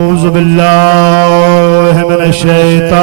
औज़ु बिल्लाहि मिनश शैतानिर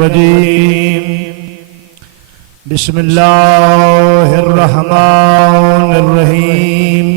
रजीम। बिस्मिल्लाहिर रहमानिर रहीम।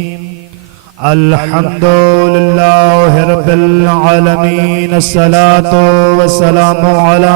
अल्हम्दुलिल्लाहि रब्बिल आलमीन। अस्सलातु वस्सलामु अला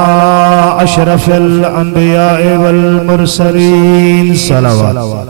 अशरफिल अंबिया'i वल मुरसलीन। सलावत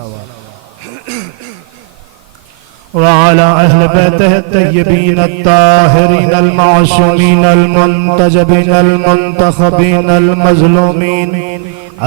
वअला अहले बैतिहि अत्तय्यबीन अत्ताहिरीन अल-मासूमीन अल-मुंतजबीन अल-मुंतखबीन अल-मज़लूमीन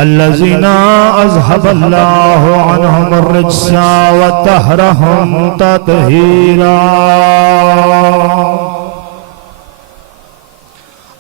अल्लज़ीना अज़हबल्लाहु अन्हुमुर-रिज्सा व तहरहुम तत्हीरा।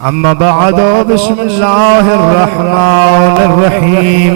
अम्मा बअदु बिस्मिल्लाहिर रहमानिर रहीम।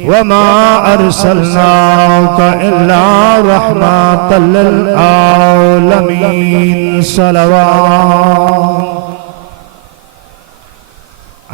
वमा अर्सलनाका इल्ला रहमतल लिल आलमीन। सलवात।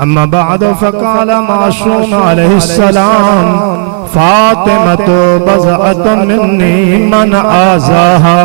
अम्मा बअदु फ़क़ाल मासूम अलैहिस्सलाम फ़ातिमतु बज़अतुन मिन्नी मन आज़ाहा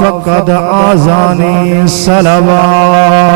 फ़क़द आज़ानी। सलवात।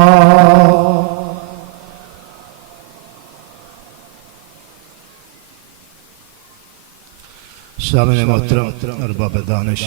सामने मोहतरम अरबाब दानिश,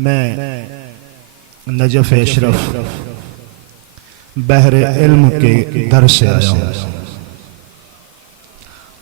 मैं नजफ़ अशरफ बहरे इल्म के दर से आया हूँ।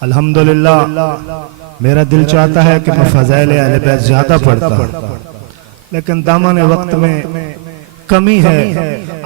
अल्हम्दुलिल्लाह मेरा दिल चाहता है कि मैं फ़ज़ाइल अहले बैत ज़्यादा पढ़ता, लेकिन दामन वक्त में कमी है।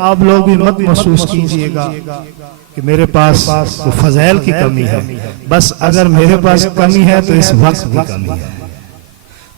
आप लोग भी मत महसूस कीजिएगा कि मेरे पास तो फ़ज़ाइल की कमी है। बस अगर मेरे पास कमी है तो इस वक्त की कमी है।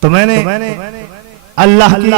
तो मैंने अल्लाह की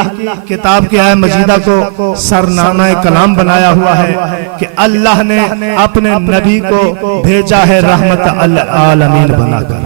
किताब की आयत मजीदा को सरनामा कलाम बनाया हुआ है कि अल्लाह ने अपने नबी को भेजा है रहमत आलमीन बनाकर।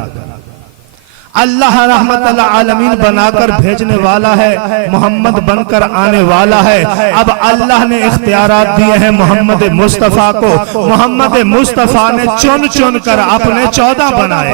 अल्लाह रहमत आलमीन बनाकर भेजने वाला है, मोहम्मद बनकर आने वाला है। अब अल्लाह ने इख्तियारात दिए हैं मोहम्मद मुस्तफ़ा को। मोहम्मद मुस्तफ़ा ने चुन चुन कर अपने 14 बनाए।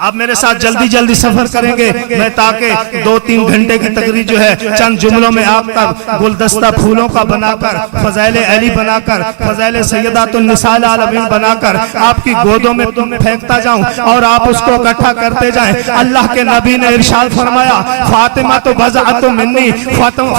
आप मेरे साथ जल्दी जल्दी सफर करेंगे, मैं ताकि 2-3 घंटे की तकरीर जो है चंद जुमलों में आपका गुलदस्ता फूलों का बनाकर, फ़ज़ाइल अली बनाकर, फ़ज़ाइल सय्यदातुन निसाल आलमीन बनाकर आपकी गोदों में फेंकता जाऊं और आप उसको इकट्ठा करते जाएं। अल्लाह के नबी ने इरशाद फरमाया, फातिमा तो बज़अतु मिन्नी,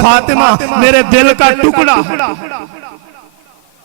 फातिमा मेरे दिल का टुकड़ा,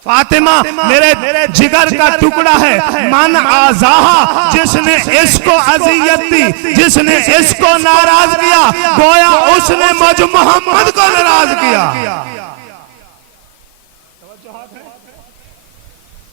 फातिमा मेरे जिगर का टुकड़ा है। मन आज़ाहा, जिसने इसको अज़ियत दी, जिसने इसको नाराज किया, गोया उसने मुझ मोहम्मद को नाराज किया।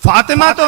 फातिमा तो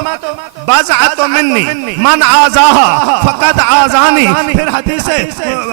बज़अतु मिन्नी मन आज़ाहा फ़क़द आज़ानी। फिर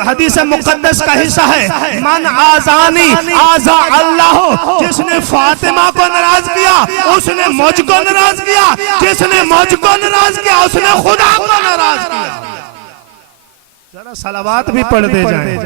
हदीस मुक़द्दस का हिस्सा है, मन आज़ानी आज़ा अल्लाह। जिसने फातिमा को नाराज किया उसने मुझको नाराज किया, जिसने मुझको नाराज किया उसने खुदा को नाराज किया। जरा सलावात भी पढ़ते जाएं।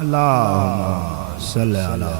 अल्लाहुम्मा सल्ली अला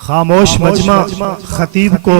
खामोश मजमा खतीब को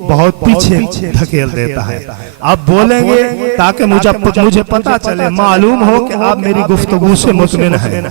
बहुत पीछे धकेल देता है। आप बोलेंगे ताकि मुझे पता चले, मालूम हो कि आप मेरी गुफ्तगू से मुतमिन हैं।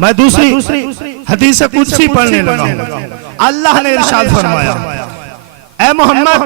मैं दूसरी हदीस कुदसी पढ़ने लगा हूं। अल्लाह ने इरशाद फरमाया, ऐ मोहम्मद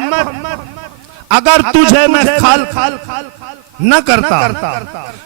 अगर तुझे मैं खाल्क न करता,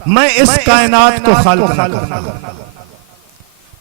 मैं इस कायनात को खाल्क न करता।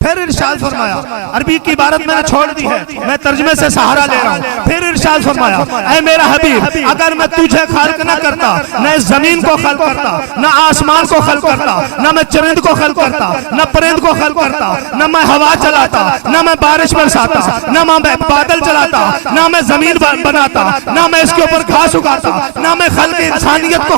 फिर इरशाद फरमाया, अरबी की इबारत मैंने छोड़ दी है, मैं तर्जुमे से सहारा ले रहा हूँ। फिर इरशाद फरमाया, ऐ मेरा हबीब अगर मैं तुझे खाल्क न करता, न इस जमीन को खाल्क करता, न आसमान को खाल्क करता, न मैं चरिंद को खाल्क करता, न परिंद को खाल्क करता, न मैं हवा चलाता, न मैं बारिश बरसाता, न मैं बादल चलाता, न मैं जमीन बनाता, न मैं इसके ऊपर घास उगाता, न मैं खल्क इंसानियत को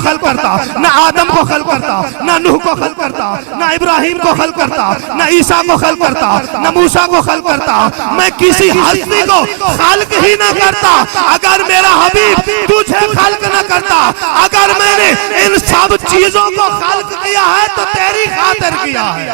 खाल्क करता, न आदम को खाल्क करता, न नूह को खाल्क करता, न इब्राहिम को खाल्क करता, न ईसा को करता, न मूसा को खल्क करता, मैं किसी हस्ती को खल्क ही ना करता अगर मेरा हबीब तुझे खल्क ना करता। अगर मैंने इन सब चीजों को खल्क किया है तो तेरी खातिर किया है।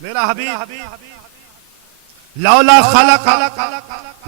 मेरा हबीब लौला खलक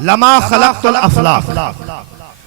लमा खलक़तुल अफ़लाक।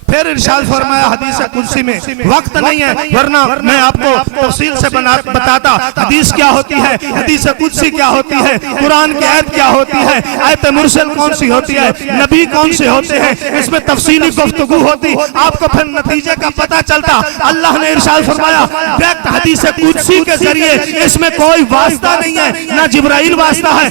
फिर इरशाद फरमाया हदीस कुदसी में, वक्त नहीं है वरना मैं आपको तफसील से बताता हदीस क्या होती है, हदीस कुदसी क्या होती है, कुरान की आयत क्या होती है, आयत मुरसल कौन सी होती है, नबी कौन से होते हैं, इसमें तफसीली गुफ्तगू होती, आपको फिर नतीजे का पता चलता। अल्लाह ने इरशाद फरमाया डायरेक्ट हदीस कुदसी के जरिए, इसमें कोई वास्ता नहीं है, ना जिब्राइल वास्ता है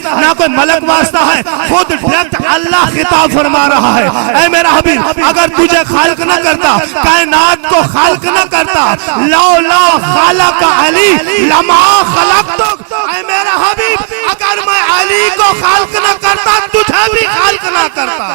ना कोई मलक वास्ता है, खुद डायरेक्ट अल्लाह खिताब फरमा रहा है। ऐ मेरा हबीब, अगर तुझे खालिक न करता, कायनात को खालिक न करता, लौला खालक अली लमा खलक़तुक। ऐ मेरा हबीब, अगर मैं अली को खालिक न करता, तुझे भी खालिक न करता।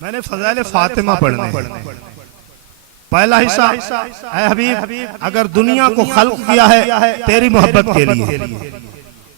मैंने फज़ाइल फातिमा पढ़ने पहला हिस्सा, ऐ हबीब अगर दुनिया को खल्क किया है तेरी मोहब्बत के लिए,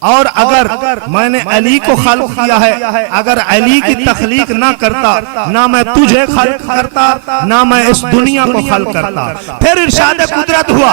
और अगर मैंने अली को खल्क किया है, अगर अली की तख्लीक ना करता, ना मैं तुझे खल्क करता, ना मैं इस दुनिया को खल्क करता। फिर इरशाद कुदरत हुआ,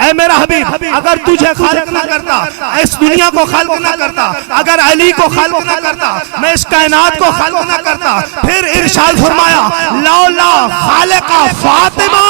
ऐ मेरा हबीब अगर तुझे खल्क ना करता, इस दुनिया को खल्क ना करता, अगर अली को खल्क ना करता, मैं इस कायनात को खल्क ना करता। फिर इरशाद फरमाया लौला खालिका फातिमा,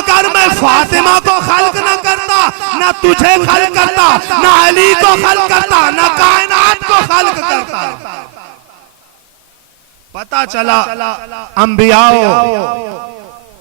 अगर मैं फातिमा को खल्क ना करता, ना तुझे खल्क करता, ना अली को खल्क करता, ना कायनात को खल्क करता। पता चला अंबियाओ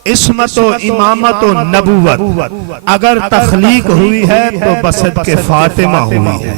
इस्मतो इमामतो नबूवत अगर तख्लीक हुई है तो बसत के फातिमा हुई है।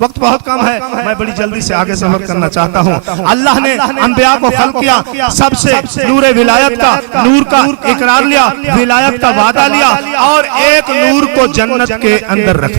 वक्त बहुत कम है, मैं बड़ी जल्दी से आगे सफर करना चाहता हूँ। अल्लाह ने अंबिया को खल्क किया, सबसे नूर विलायत का, नूर का इकरार लिया, विलायत का वादा लिया, और एक नूर को जन्नत के अंदर रख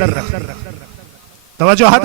तवज्जो है,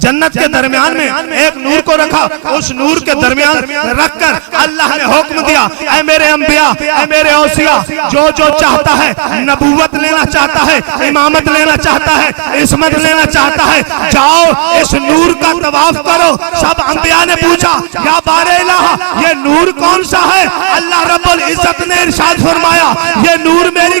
जन्नत के दरमियान में एक नूर को रखा, उस नूर के दरमियान रखकर अल्लाह ने हुक्म दिया, ऐ मेरे अंबिया, ऐ मेरे औसिया, जो जो चाहता है, नबूवत लेना चाहता है, इमामत लेना चाहता है, इस्मत लेना चाहता है, जाओ इस नूर का तवाफ करो। सब अंबिया ने पूछा या बारे इलाह, ये नूर कौन सा है? अल्लाह रब्बुल इज्जत ने इरशाद फरमाया, ये नूर मेरी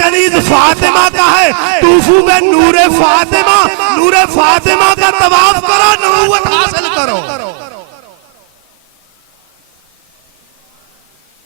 कनीज फातिमा का है, तूफू में नूरे फातिमा, नूरे फातिमा का तवाफ करो, नबूवत हासिल करो।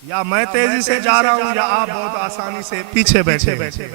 या मैं तेजी से जा रहा हूं या आप बहुत आसानी से पीछे बैठे बैठे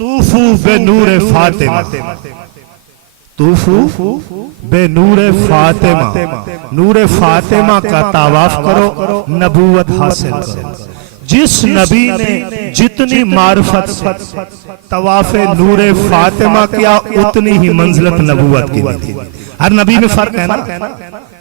तूफू बे नूरे फातिमा, तूफू बे नूरे फातिमा, नूरे फातिमा का तवाफ करो, नबूवत हासिल करो। जिस नबी ने जितनी मार्फत तवाफे नूरे फातिमा किया, उतनी ही मंजिलत नबूवत की थी। हर नबी में फर्क है ना,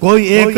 कोई एक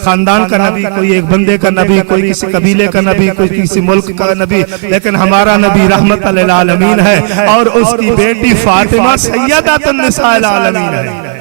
खानदान का नबी, कोई एक बंदे का नबी, कोई किसी कबीले का नबी, कोई किसी मुल्क का नबी, लेकिन हमारा नबी रहमत लिल आलमीन है, और उसकी बेटी फातिमा सैयदतुन निसाइल आलमीन है।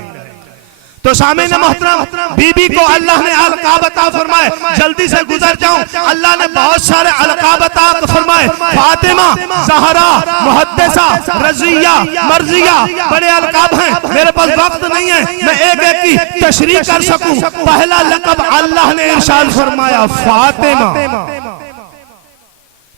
तो सामने मोहतरम, बीबी को अल्लाह ने अलकाब अता फरमाए। जल्दी से गुजर जाऊं, अल्लाह ने बहुत सारे अलकाब अता फरमाए, फातिमा, ज़हरा, मुहद्दिसा, रज़िया, मर्जिया, बड़े अलकाब हैं। मेरे पास वक्त नहीं है मैं एक एक की तशरीह कर सकूं। पहला लक़ब अल्लाह ने इरशाद फरमाया फातिमा,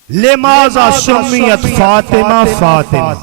लिमाज़ा सुम्मियत फातिमा, फातिमा,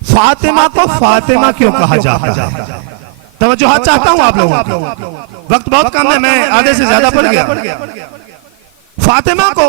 फातिमा को फातिमा क्यों कहा जाता है? तवज्जो चाहता हूं आप लोगों को, वक्त बहुत कम है, मैं आधे से ज्यादा पड़ गया। फातिमा को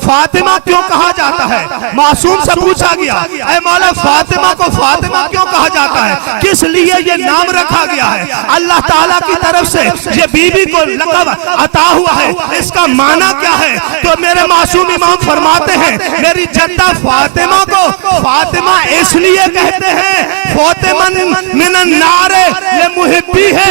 फातिमा क्यों कहा जाता है? मासूम से पूछा गया, ऐ मौला फातिमा को फातिमा क्यों कहा जाता है, किस लिए ये नाम रखा गया है? अल्लाह ताला की तरफ से ये बीबी को लक़ब अता हुआ है, इसका माना क्या है? तो मेरे मासूम इमाम फरमाते हैं, मेरी जद्दा फातिमा को फातिमा इसलिए कहते हैं, फातिमन मिनन नारे, ये मुहिब्बी है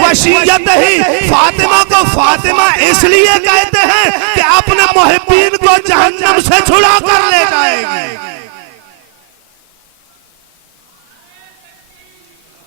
वसीयत ही। फातिमा को फातिमा इसलिए कहते हैं कि अपने मुहिब्बीन को जहन्नम से छुड़ा कर ले जाएगी।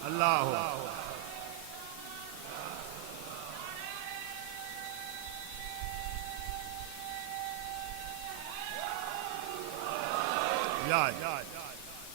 अल्लाह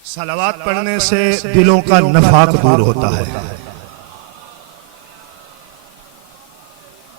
सलावत पढ़ने से दिलों का नफाक दूर होता है।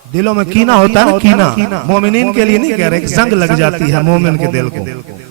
दिलों में कीना होता है ना, कीना मोमिनीन के लिए नहीं कह रहे, जंग लग जाती है मोमिन के दिल को।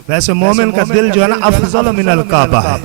वैसे मोमिन का दिल जो है ना अफजल मिनल काबा है।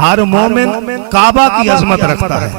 हर मोमिन काबा की अजमत रखता है।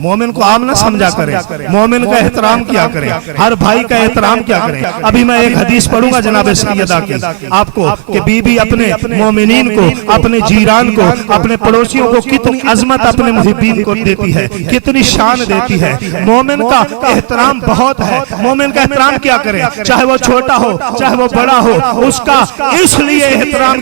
मोमिन को आप ना समझा करें, मोमिन का एहतराम किया करें, हर भाई का एहतराम किया करें। अभी मैं एक हदीस पढ़ूंगा जनाब सैयदा की आपको कि बीबी अपने मोमिनीन को, अपने जीरान को, अपने पड़ोसियों को कितनी अजमत अपने मुहिब्बीन को देती है, कितनी शान देती है। मोमिन का एहतराम बहुत है। मोमिन का एहतराम क्या करें, चाहे वो छोटा हो चाहे वो बड़ा हो, उसका इसलिए एहतराम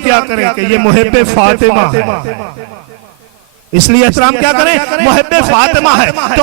क्या करें कि ये मुहिब्बे फातिमा है, इसलिए एहतराम क्या करें, मुहिब्बे फातिमा है। तो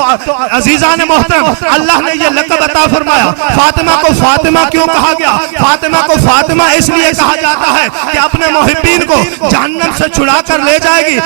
अजीजा ने मोहतरम, अल्लाह ने ये लक़ब अता फरमाया। फातिमा को फातिमा क्यों कहा गया? फातिमा को फातिमा इसलिए कहा जाता है कि अपने मुहिब्बीन को जहन्नम से छुड़ा कर ले जाएगी।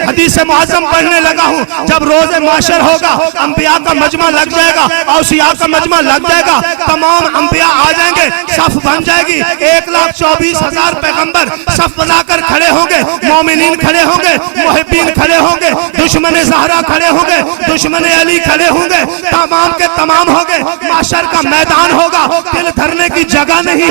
हदीस मुअज़्ज़म पढ़ने लगा हूँ, जब रोज़े माशर होगा, अंबिया का मजमा लग जाएगा, औसिया का मजमा लग जाएगा, तमाम अंबिया आ जाएंगे, सफ बन जाएगी, 1,24,000 पैगंबर सफ बनाकर खड़े होंगे, मोमिनीन खड़े होंगे, मुहिब्बीन खड़े होंगे, दुश्मन ज़हरा खड़े होंगे, दुश्मन अली खड़े होंगे, तमाम के तमाम होंगे। माशर का मैदान होगा, दिल धरने की जगह नहीं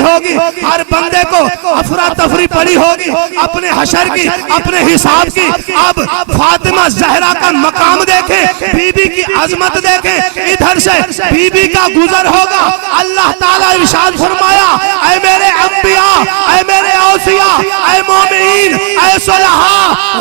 होगी। हर बंदे को अफरा तफरी पड़ी होगी अपने हशर की, अपने हिसाब की। अब फातिमा ज़हरा का मकाम देखें, बीबी की अजमत देखें। इधर से बीबी का गुजर होगा, अल्लाह ताला इरशाद फरमाया, ऐ मेरे अंबिया, ऐ मेरे औसिया, ऐ मोमिनीन, ऐ सुलहा,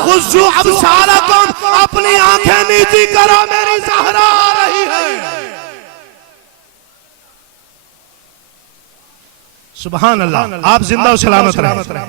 गुज़्ज़ू अब्सारकुम, अपनी आंखें नीची करो, मेरी ज़हरा आ रही है। सुभान अल्लाह। आप जिंदा और सलामत रहे,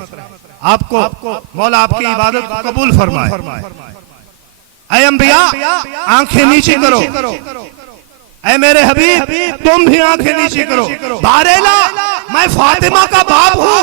आपको मौला आपकी इबादत को कबूल फरमाए। ऐ अंबिया, आंखें नीची करो। ऐ मेरे हबीब, तुम भी आंखें नीची करो। बारेला, मैं फातिमा का बाप हूँ।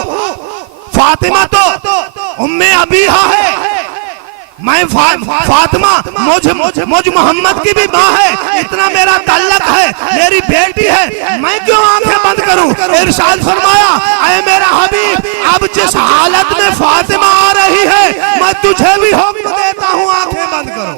फातिमा तो उम्मे अबीहा है। मैं फातिमा मुझ मोहम्मद की भी माँ है, इतना मेरा ताल्लुक है, मेरी बेटी है, मैं क्यों आंखें बंद करूं? इरशाद फरमाया, ऐ मेरा हबीब, अब जिस हालत में फातिमा आ रही है, मैं तुझे भी हुक्म देता हूं, आंखें बंद करो।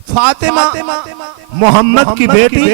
फातिमा मोहम्मद की बेटी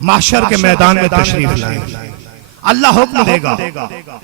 माशर के मैदान में तशरीफ लाएंगी। अल्लाह हुक्म देगा,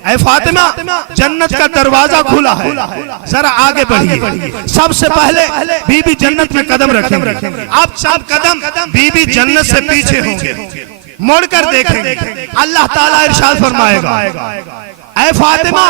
ऐ फातिमा, जन्नत का दरवाजा खुला है, जरा आगे बढ़िए। सबसे पहले बीबी जन्नत में कदम रखेंगे। अब सब कदम बीबी जन्नत से पीछे होंगे, मुड़कर देखेंगे। अल्लाह ताला इरशाद फरमाएगा, ऐ फातिमा,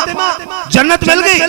जन्नत मिल गई।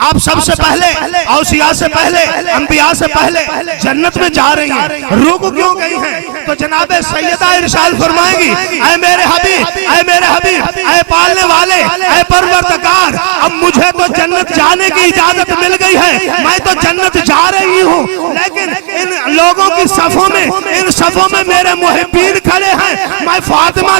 आप सबसे पहले, औसिया से पहले, अंबिया से पहले जन्नत में जा रही हैं, रुक क्यों गई हैं? तो जनाबे सैयदा इरशाद फरमाएंगी, ऐ मेरे हबीब, ऐ मेरे हबीब, ऐ पालने वाले, ऐ परवरदिगार, अब मुझे तो जन्नत जाने की इजाजत मिल गई है, मैं तो जन्नत जा रही हूँ, लेकिन इन लोगों की सफों में, इन सफों में मेरे मुहिब्बीन खड़े हैं। मैं फातिमा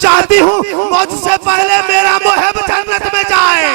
चाहती हूँ मुझसे पहले मेरा मुहिब जन्नत में जाए,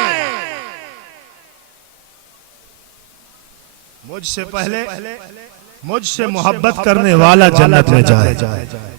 मुझसे पहले मुझसे मोहब्बत करने वाला जन्नत में जाए।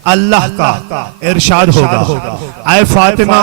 अल्लाह का इरशाद होगा, ऐ फातिमा,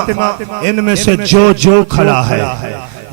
इनमें से जो खड़ा है,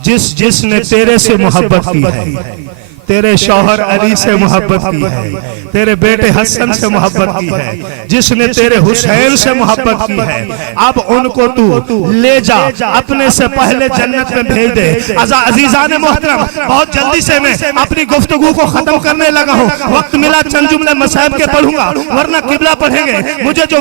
जिसने तेरे से मोहब्बत की है, तेरे शौहर अली से मोहब्बत की है, तेरे बेटे हसन से मोहब्बत की है, जिसने तेरे हुसैन से मोहब्बत की है, अब उनको तू ले जा, अपने से पहले जन्नत में भेज दे। अजीजा ने मोहतरम, बहुत जल्दी से मैं अपनी गुफ्तगू को खत्म करने लगा हूँ। वक्त मिला चंद जुमले मसाइब के पढ़ूंगा, वरना किबला पढ़ेंगे। मुझे जो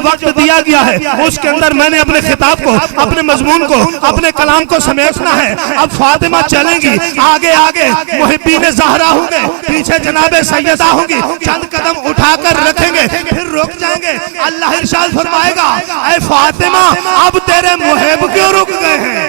वक्त दिया गया है उसके अंदर मैंने अपने खिताब को, अपने मजमून को, अपने कलाम को समेटना है। अब फातिमा चलेंगी, आगे आगे मुहिब्बीन ज़हरा होंगे, पीछे जनाबे सैयदा होंगी, चंद कदम उठाकर रखेंगे, फिर रुक जाएंगे। अल्लाह इरशाद फरमाएगा, ऐ फातिमा, अब तेरे मुहिब क्यों रुक गए हैं?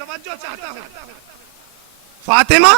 तवज्जो चाहता हूं, फातिमा,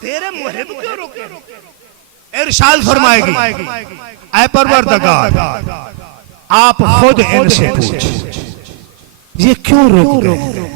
तेरे मुहिब क्यों रुक गए? इरशाद फरमाएगी, ऐ परवरदिगार, आप खुद इनसे पूछ, ये क्यों रुक गए?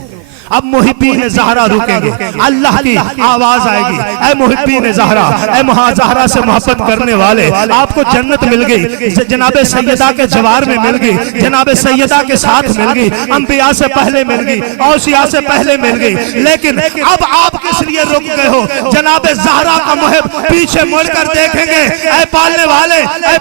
अब मुहिब्बीन ज़हरा रुकेंगे, अल्लाह की आवाज आएगी, ऐ मुहिब्बीन ज़हरा, ऐ ज़हरा से मोहब्बत करने वाले, आपको जन्नत मिल गई, जनाबे सैयदा के जवार में मिल गई, जनाबे सैयदा के साथ मिल गई, अंबिया से पहले मिल गई, औसिया से पहले मिल गई। लेकिन अब आप किस लिए रुक गए हो? जनाबे ज़हरा का मुहिब पीछे मुड़कर देखेंगे, ऐ पालने वाले, ऐ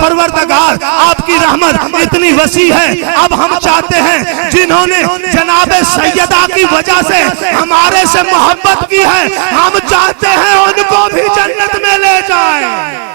परवरदिगार, आपकी रहमत इतनी वसी है। अब हम चाहते हैं जिन्होंने जनाबे सैयदा की वजह से हमारे से मोहब्बत की है, हम चाहते हैं उनको भी जन्नत में ले जाएं।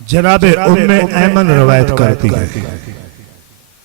जनाबे उम्मे ऐमन रवायत करती है,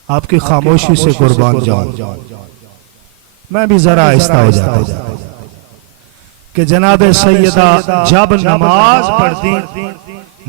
आपकी खामोशी से कुर्बान जाऊं, मैं भी जरा आहिस्ता हो जाता हूं, कि जनाबे सैयदा जब नमाज पढ़ती,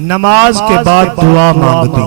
नमाज के बाद दुआ मांगती।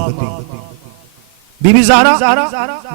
बीबी ज़हरा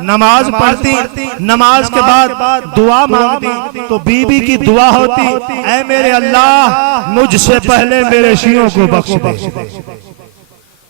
नमाज पढ़ती, नमाज के बाद दुआ मांगती, तो बीबी की दुआ होती, ऐ मेरे अल्लाह मुझसे पहले मेरे शियों को बख्श दे,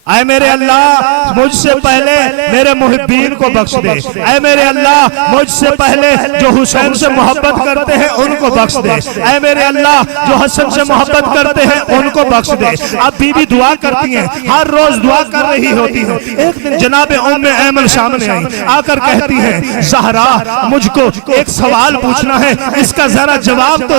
ऐ मेरे अल्लाह मुझसे पहले मेरे मुहिब्बीन को बख्श दे, ऐ मेरे अल्लाह मुझसे पहले जो हुसैन से मोहब्बत करते हैं उनको बख्श दे, ऐ मेरे अल्लाह जो हसन से मोहब्बत करते हैं उनको बख्श दे। अब बीबी दुआ करती हैं, हर रोज दुआ कर रही होती है। एक दिन जनाबे उम्मे ऐमन सामने आई, आकर कहती हैं, ज़हरा मुझको एक सवाल पूछना है, इसका जरा जवाब तो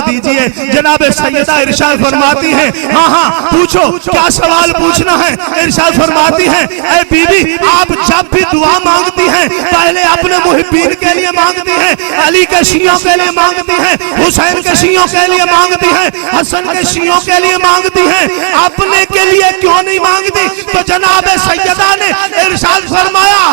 दीजिए। जनाबे सैयदा इरशाद फरमाती हैं, हाँ हाँ पूछो, क्या सवाल पूछना है? इरशाद फरमाती हैं, ऐ बीबी आप जब भी दुआ मांगती हैं पहले अपने मुहिब्बीन के लिए मांगती हैं, अली के शियों के लिए मांगती हैं, हुसैन के शियों के लिए मांगती हैं, हसन के शियों के लिए मांगती हैं, अपने के लिए क्यों नहीं मांगती? तो जनाबे सैयदा ने इरशाद फरमाया,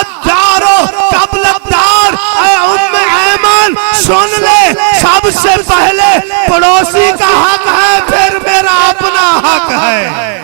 अद्दारो क़ब्ल अद्दार, ऐ उम्मे ऐमन सुन ले, सबसे पहले पड़ोसी का हक है, फिर मेरा अपना हक है।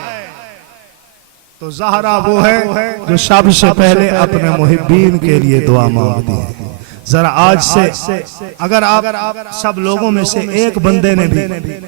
तो ज़हरा वो है जो सबसे पहले अपने मुहिब्बीन के लिए दुआ मांगती है। जरा आज से अगर आप सब लोगों में से एक बंदे ने भी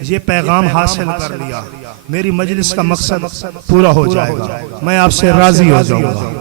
ये पैगाम हासिल कर लिया, मेरी मजलिस का मकसद पूरा हो जाएगा, मैं आपसे राजी हो जाऊंगा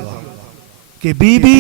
कि बीबी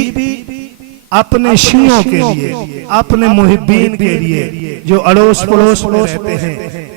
अपने शियों के लिए, अपने मुहिब्बीन के लिए जो अड़ोस पड़ोस में रहते हैं,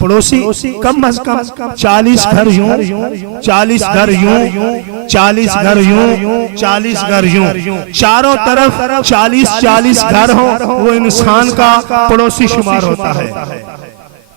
पड़ोसी कम अज कम 40 घर यूं, 40 घर यूं, 40 घर यूं, 40 घर यूं, चारों तरफ 40-40 घर हो, वो इंसान का पड़ोसी शुमार होता है,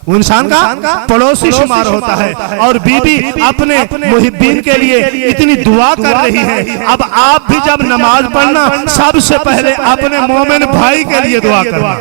वो इंसान का पड़ोसी शुमार होता है। और बीबी अपने मुहिब्बीन के लिए इतनी दुआ कर रही है। अब आप भी जब नमाज पढ़ना, सबसे पहले अपने मोमिन भाई के लिए दुआ करना,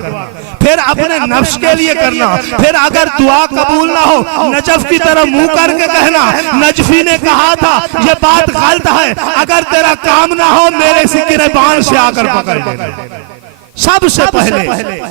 फिर अपने नफ्स के लिए करना, फिर अगर दुआ कबूल ना हो नजफ की तरह मुंह करके कहना, नजफी ने कहा था ये बात गलत है, अगर तेरा काम ना हो मेरे सिक्के बाण से आकर पकड़ लेना। सबसे पहले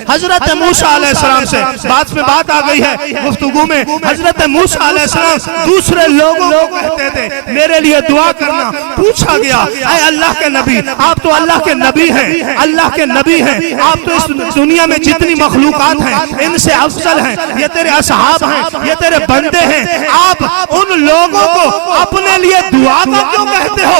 हजरत मूसा अलैहिस्सलाम से बात में बात आ गई है गुफ्तगू में, हजरत मूसा अलैहिस्सलाम दूसरे लोगों को कहते थे मेरे लिए दुआ करना। पूछा गया, ऐ अल्लाह के नबी, आप तो अल्लाह के नबी हैं, अल्लाह के नबी हैं, आप तो इस दुनिया में जितनी मखलूकात हैं इनसे अफजल हैं, ये तेरे असहाब हैं, ये तेरे बंदे हैं, आप उन लोगों को अपने लिए दुआ का क्यों कहते हो?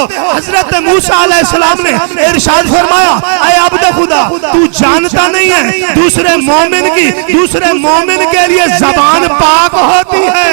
हजरत मूसा अलैहिस्सलाम ने इरशाद फरमाया, ऐ अब्द खुदा, तू जानता नहीं है दूसरे मोमिन के लिए जबान पाक होती है,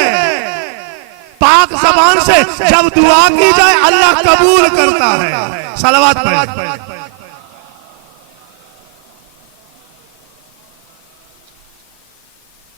पाक जबान से जब दुआ की जाए अल्लाह कबूल करता है। सलावत पढ़ें।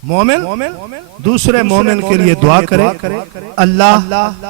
मोमिन दूसरे मोमिन के लिए दुआ करे, अल्लाह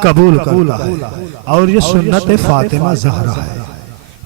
कबूल करता है। और ये सुन्नत फातिमा ज़हरा है।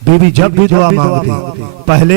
बीवी जब भी दुआ मांगती पहले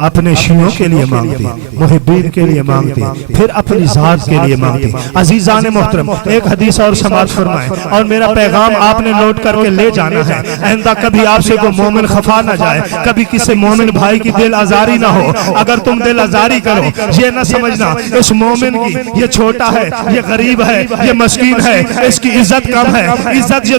अपने शियों के लिए मांगती, मुहिब्बीन के लिए मांगती, फिर अपनी जात के लिए मांगती। अजीजान मोहतरम, एक हदीस और समाज फरमाएं, और मेरा पैगाम आपने नोट करके ले जाना है। आइंदा कभी आपसे कोई मोमिन खफा ना जाए, कभी किसी मोमिन भाई की दिल आजारी ना हो। अगर तुम दिल आजारी करो, ये ना समझना इस मोमिन की ये छोटा है, ये गरीब है, ये मस्कीन है, इसकी इज्जत कम है। इज्जत ये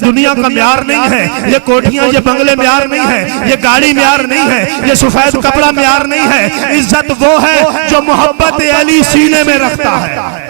दुनिया का म्यार नहीं है, ये कोठियां ये बंगले म्यार नहीं है। ये गाड़ी म्यार नहीं है, ये सफेद कपड़ा म्यार नहीं है। इज्जत वो है जो मोहब्बत अली सीने में रखता है।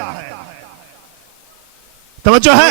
तवज्जो है?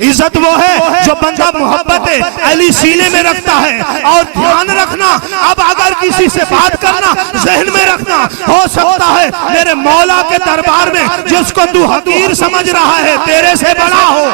इज्जत वो है जो बंदा मोहब्बत अली सीने में रखता है। और ध्यान रखना, अब अगर किसी से बात करना जहन में रखना, हो सकता है मेरे मौला के दरबार में जिसको तू हकीर समझ रहा है तेरे से बड़ा हो।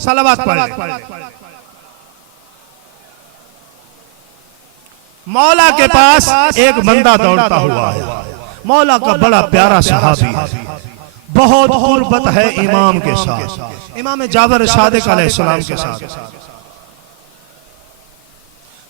सलावत पढ़। मौला के पास एक बंदा दौड़ता हुआ है। मौला का बड़ा प्यारा सहाबी है, बहुत गुर्बत है इमाम के साथ, इमाम जाफर सादिक अलैहिस्सलाम के साथ।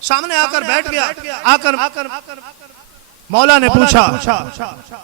सामने आकर बैठ गया। आकर मौला ने पूछा,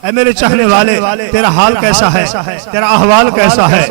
ऐ मेरे चाहने वाले तेरा हाल कैसा है, तेरा अहवाल कैसा है,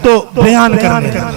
तो बयान करने लगा।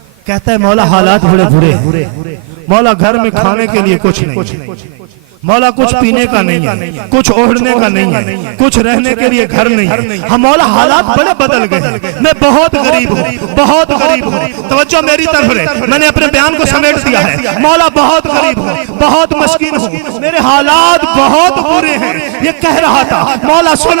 कहता है मौला हालात बड़े बुरे हैं। मौला घर में खाने के लिए कुछ नहीं, मौला कुछ पीने का नहीं है, कुछ ओढ़ने का नहीं है, कुछ रहने के लिए घर नहीं है। हम मौला हालात बड़े बदल गए, मैं बहुत गरीब हूँ, बहुत गरीब हूँ। तवज्जो मेरी तरफ है, मैंने अपने बयान को समेट दिया है। मौला बहुत गरीब हूँ, बहुत मस्कीन हूँ, मेरे हालात बहुत बुरे हैं, ये कह रहा था। मौला सुन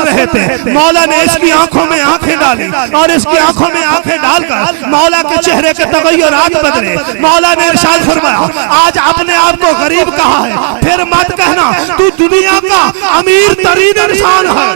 रहे थे। मौला ने इसकी आंखों में आंखें डाली और इसकी आंखों में आंखें डालकर मौला के चेहरे के तगय्युरात बदले। मौला ने इरशाद फरमाया, आज अपने आप को गरीब कहा है, फिर मत कहना तू दुनिया का अमीर तरीन इंसान है।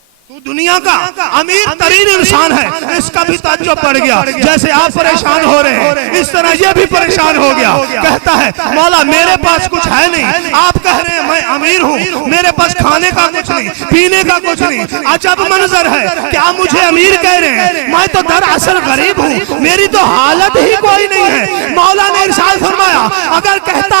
तू दुनिया का अमीर तरीन इंसान है। इसका भी ताज्जुब पड़ गया। जैसे आप परेशान हो रहे हैं इस तरह ये भी परेशान हो गया। कहता है मौला मेरे पास कुछ है नहीं, आप कह रहे हैं मैं अमीर हूँ, मेरे पास खाने का कुछ नहीं, पीने का कुछ नहीं। अजब मंजर है, क्या मुझे अमीर कह रहे हैं? मैं तो दरअसल गरीब हूँ, मेरी तो हालत ही कोई नहीं है। मौला ने इरशाद फरमाया, अगर कहता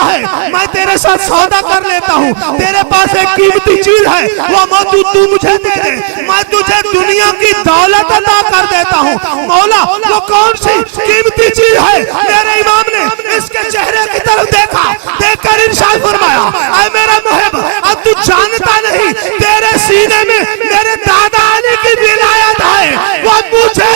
है मैं तेरे साथ सौदा कर लेता हूँ, तेरे पास एक कीमती चीज है, वो मौजूद तू मुझे दे दे, मैं तुझे दुनिया की दौलत अता कर देता हूँ। मौला वो कौन सी कीमती चीज है? मेरे इमाम ने इसके चेहरे की तरफ देखा, देखकर इरशाद फरमाया, ऐ मेरा मुहिब, अब तू जानता नहीं तेरे सीने में मेरे दादा अली की विलायत है, वो मुझे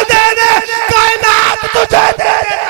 दे दे, कायनात तुझे दे दे।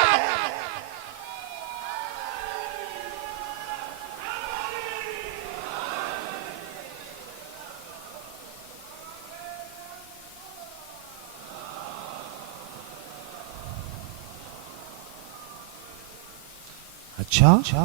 अच्छा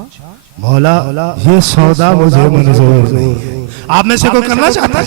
मौला ये सौदा मुझे मंजूर नहीं। आप में से कोई करना चाहता है?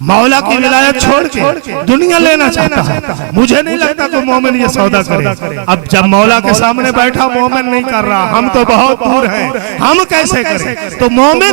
मौला की विलायत छोड़ के दुनिया लेना चाहता है? मुझे नहीं लगता कोई मोमिन ये सौदा करे। अब जब मौला के सामने बैठा मोमिन नहीं कर रहा, हम तो बहुत दूर हैं, हम कैसे करें? तो मोमिन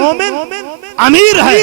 अमीर है,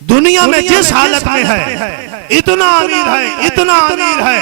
दुनिया में जिस हालत में है इतना अमीर है, इतना अमीर है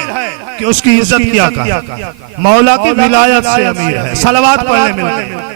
कि उसकी इज्जत क्या का मौला की विलायत से अमीर है। सलावत पढ़ने मिलते हैं।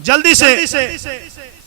जल्दी से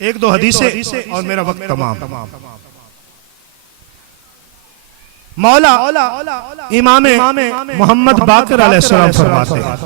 एक दो हदीसें और मेरा वक्त तमाम। मौला इमाम मोहम्मद बाकर अलैहिस्सलाम फरमाते हैं,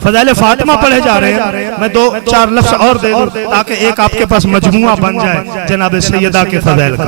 फज़ाइल फातिमा पढ़े जा रहे हैं, मैं दो चार लफ्ज़ और दे दूं ताकि एक आपके पास मजमुआ बन जाए जनाब सैयदा के फज़ाइल का।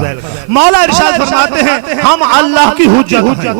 मौला इरशाद फरमाते हैं, हम अल्लाह की हुज्जत हैं,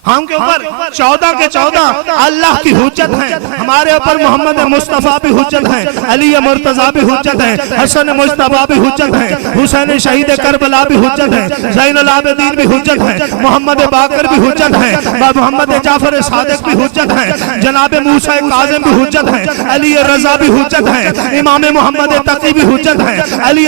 हम के ऊपर 14 के 14 अल्लाह की हुज्जत हैं। हमारे ऊपर मोहम्मद मुस्तफा भी हुज्जत हैं, अली मुर्तजा भी हुज्जत हैं, हसन मुस्तफा भी हुज्जत हैं, हुसैन शहीद करबला भी हुज्जत हैं, ज़ैनुल आबिदीन भी हुज्जत हैं, मोहम्मद बाकर भी हुज्जत हैं, मोहम्मद जाफर सादिक भी हुज्जत हैं, जनाब मूसा काज़िम भी हुज्जत हैं, अली रज़ा भी हुज्जत हैं, इमाम मोहम्मद तकी भी हुज्जत हैं, अली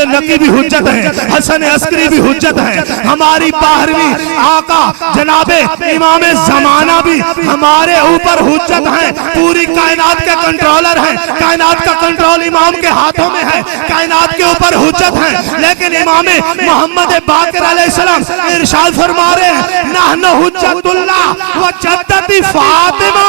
नकी भी हुज्जत हैं, हसन अस्करी भी हुज्जत हैं। हमारी 12वीं आका जनाब इमाम ज़माना भी हमारे ऊपर हुज्जत हैं। पूरी कायनात के कंट्रोलर हैं, कायनात का कंट्रोल इमाम के हाथों में है, कायनात के ऊपर हुज्जत हैं। लेकिन इमाम मोहम्मद बाकर अलैहिस्सलाम इरशाद फरमा रहे हैं, नहनु हुज्जतुल्लाह व जद्दती फातिमा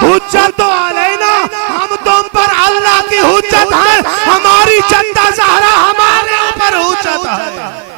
हुज्जतु अलैना, हम तुम पर अल्लाह की हुज्जत है, हमारी जद्दा ज़हरा हमारे ऊपर हुज्जत है।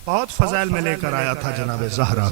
बहुत फजाइल में लेकर आया था जनाब ज़हरा।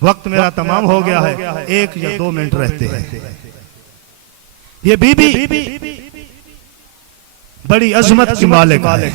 वक्त मेरा तमाम हो गया है, 1 या 2 मिनट रहते हैं। ये बीबी बड़ी अजमत की मालिक है।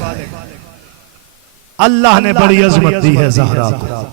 अल्लाह ने बड़ी अजमत दी है ज़हरा को,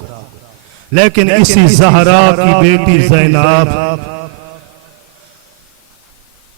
लेकिन इसी ज़हरा की बेटी ज़ैनब,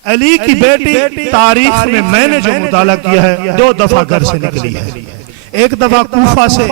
अली की बेटी, तारीख में मैंने जो मुताला किया है 2 दफा घर से निकली है। एक दफा कूफा से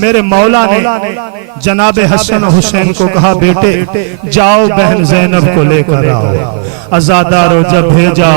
मेरे मौला ने जनाबे हसन हुसैन को कहा, बेटे जाओ बहन ज़ैनब को लेकर आओ। अज़ादारों जब भेजा,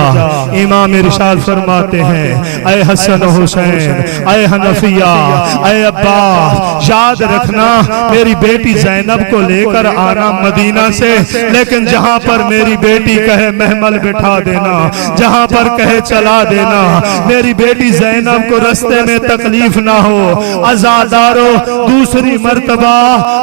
इमाम इरशाद फरमाते हैं, अय हसन हुसैन, अय हनफिया, अय अब्बास, याद रखना मेरी बेटी ज़ैनब को लेकर आना मदीना से, लेकिन जहां पर मेरी बेटी कहे महमल बिठा देना, जहां पर कहे चला देना, मेरी बेटी ज़ैनब को रास्ते में तकलीफ ना हो। अज़ादारों दूसरी मर्तबा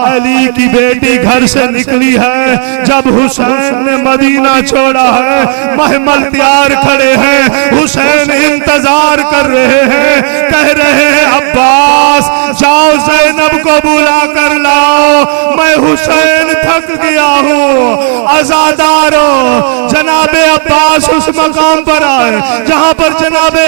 अली की बेटी घर से निकली है। जब हुसैन ने मदीना छोड़ा है, महमल तैयार खड़े हैं, हुसैन इंतजार कर रहे हैं, कह रहे हैं अब्बास जाओ ज़ैनब को बुला कर लाओ, मैं हुसैन थक गया हूँ। अज़ादारों जनाबे अब्बास उस मकाम पर आए जहां पर जनाबे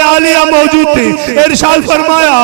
आलिया मौजूद थी। इरशाद फरमाया,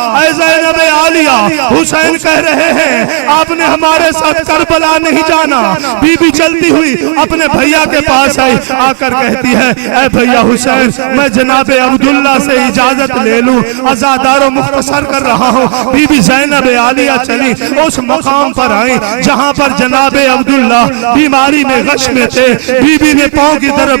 ऐ ज़ैनबे आलिया, हुसैन कह रहे हैं आपने हमारे साथ करबला नहीं जाना। बीबी चलती हुई अपने भैया के पास आई, आकर कहती है, ऐ भैया हुसैन, मैं जनाबे अब्दुल्ला से इजाजत ले लूं। अज़ादारों मुख्तसर कर रहा हूं। बीबी ज़ैनब आलिया चली, उस मकाम पर आई जहां पर जनाबे अब्दुल्ला बीमारी में गश में थे। बीबी ने पांव की तरफ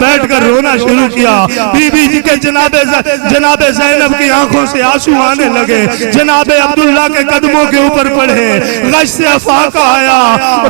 बैठकर रोना शुरू किया। बीबी जी के जनाबे ज़ैनब की आंखों से आंसू आने लगे। जनाबे अब्दुल्ला के कदमों के ऊपर पड़े, गश से अफाका आया,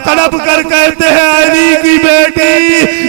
तड़प कर कहते हैं, अली की बेटी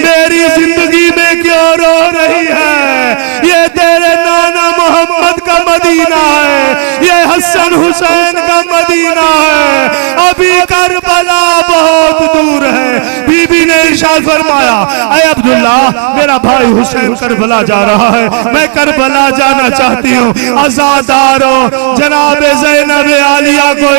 मेरी जिंदगी में क्यों रो रही है? ये तेरे नाना मोहम्मद का मदीना है, ये हसन हुसैन का मदीना है, अभी करबला बहुत दूर है। बीबी ने इरशाद फरमाया, ऐ अब्दुल्ला मेरा भाई हुसैन करबला जा रहा है, मैं करबला जाना चाहती हूँ। अज़ादारों जनाबे ज़ैनब आलिया को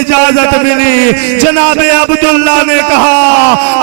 इजाजत मिली। जनाबे अब्दुल्ला ने कहा,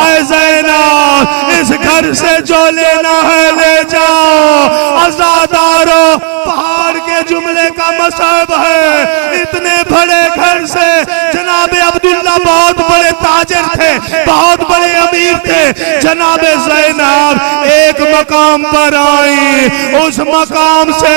ऐ ज़ैनब इस घर से जो लेना है ले जाओ। अज़ादारों पहाड़ के जुमले का मसहब है, इतने बड़े घर से जनाबे अब्दुल्ला बहुत बड़े ताजिर थे, बहुत बड़े अमीर थे। जनाबे ज़ैनब एक मकाम पर आई, उस मकाम से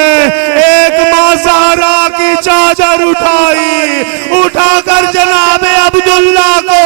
एक माज़ारा की चादर उठाई, उठाकर जनाबे अब्दुल्ला को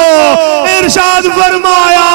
इरशाद फरमाया,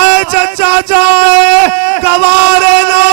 ऐ चचा जाए गवारे ना,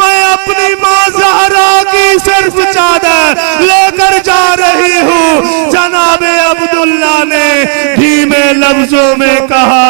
मैं अपनी माज़ारा की सिर्फ चादर लेकर जा रही हूँ। जनाबे अब्दुल्ला ने धीमे लफ्जों में कहा,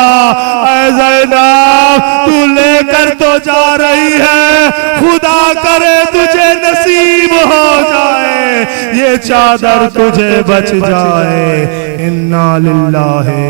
ऐ ज़ैनब तू लेकर तो जा रही है, खुदा करे तुझे नसीब हो जाए, ये चादर तुझे बच जाए। इन्ना लिल्लाहि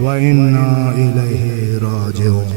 व इन्ना इलैहि राजिऊन।